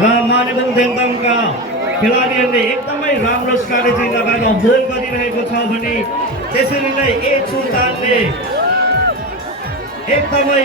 र मानेबुङ देन्तामका खेलाडीहरूले एकदमै राम्रो स्ट्राटेजी लगाएर होल्ड गरिरहेको छ भने त्यसरी नै एक सुल्तानले एकदमै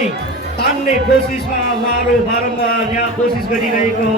तान्ने कोसिसमा उहाँहरू बारम्बार यहाँ कोसिस गरिरहेको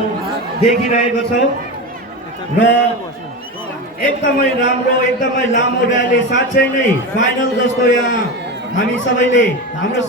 देखिरहेको छौँ र एकदमै राम्रो एकदमै लामो र्याली साँच्चै नै फाइनल जस्तो यहाँ हामी सबैले हाम्रो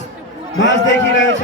माझ देखिरहेछ।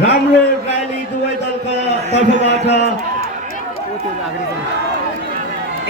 राम्रो र्याली दुवै दलको तर्फबाट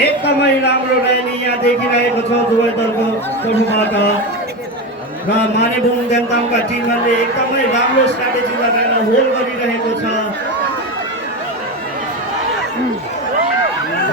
एकदमै राम्रो र्याली यहाँ देखिरहेको छ दुवै दलको तर्फबाट र मानेबुङ देन्तामका टिमहरूले एकदमै राम्रो स्ट्राटेजी लगाएर होल्ड गरिरहेको छ।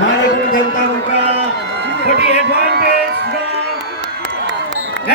मानेबुङ देन्तामका pretty advantage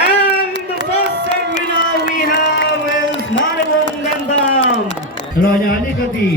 and the first set winner we have is Manebung Dentam. र यहाँ अलिकति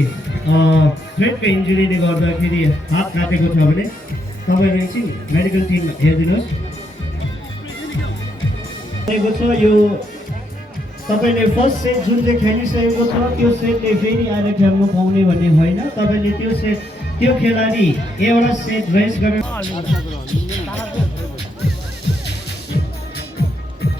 थ्रेडको इन्जुरीले गर्दाखेरि हात काटेको छ भने तपाईले एकछिन मेडिकल टिम हेरिदिनुहोस्। यो तपाईले फर्स्ट सेट जुन चाहिँ खेलिसकेको छ त्यो सेटले फेरि आएर खेल्नु पाउने भन्ने होइन। तपाईले त्यो सेट त्यो खेलाडी एउटा सेट रेस्ट गरेर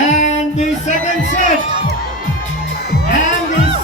and the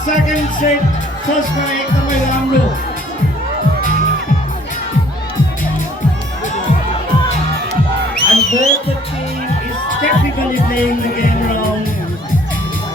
second set first ma ekdamai राम्रो and both the team is technically playing the game wrong.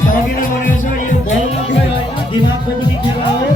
Tagina भनेको छ यो बल मात्रै होइन दिमागको पनि खेला हो।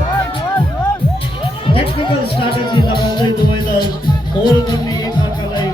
टेक्निकल स्ट्राटेजी लगाउँदै दुवै दल होल्ड गर्ने एकअर्कालाई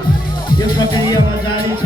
यो प्रक्रियामा जारी छ।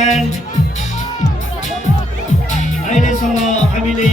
And अहिलेसम्म हामीले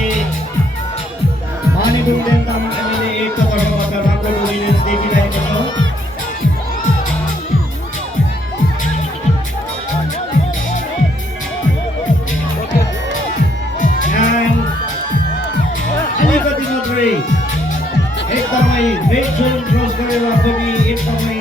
मानेबुङ देन्ताम हामीले एकको तर्फबाट राम्रो डोमिनेन्स देखिरहेका छौँ। And अलिकति मात्रै एकदमै रेड जोन क्रस गरेर पनि एकदमै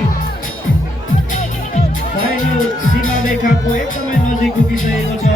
फाइनल सीमा रेखाको एकदमै नजिक पुगिसकेको छ।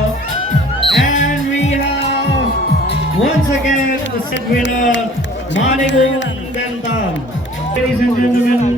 And we have once again the set winner Manebung Dentam. Ladies and gentlemen,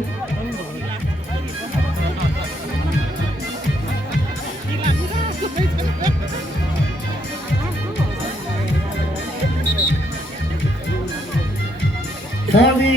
for the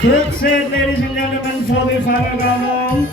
third set, ladies and gentlemen, for the final round,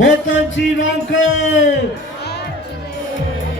Motanchi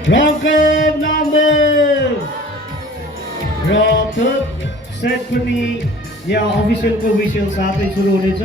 Rangkap number raw third set पनि यहाँ अफिसियलको विषय साथै सुरु हुनेछ।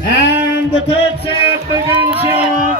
And the third set begins here.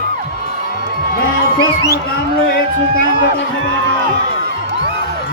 र फर्स्टमा राम्रो एक सुल्तानको तर्फबाट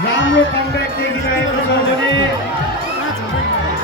राम्रो कमब्याक देखिरहेको छ भने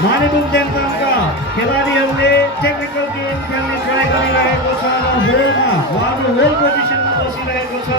मानेबुङ देन्तामका खेलाडीहरूले टेक्निकल गेम खेल्ने ट्राई गरिरहेको छ र होलमा उहाँहरू होल पोजिसनमा बसिरहेको छ।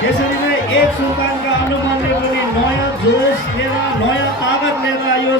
त्यसरी नै एक सुल्तानका अनुमानले पनि नयाँ जोस लिएर नयाँ तागत लिएर यो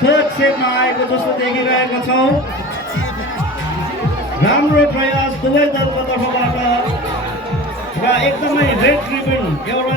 थर्ड सेटमा आएको जस्तो देखिरहेका छौँ। राम्रो प्रयास दुवै दलको तर्फबाट र एकदमै रेड रिबन एउटा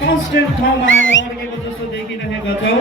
कन्स्टेन्ट ठाउँमा आएर अड्केको जस्तो देखिरहेका छौँ।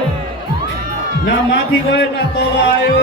न माथि गयो न तल आयो।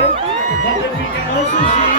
But we can also see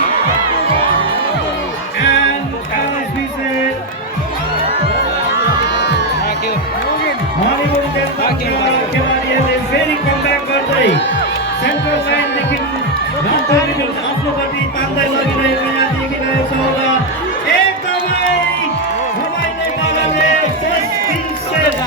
and as we said Manebung Dentamका खेलाडीहरूले फेरि कमब्याक गर्दै सेन्ट्रल लाइनदेखि आफ्नोपट्टि तान्दै लगिरहेको यहाँ देखिरहेको छ र एकदमै रमाइलो पाराले फर्स्ट टिम सेट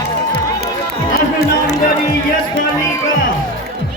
आफ्नो नाम गरी यसपालिका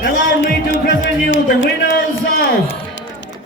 allow me to present you the winners of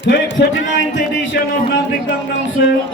49th edition of Namrik Dangdang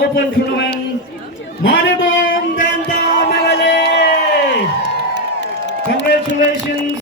Open Tournament, Manebung Dentam MLA. Congratulations.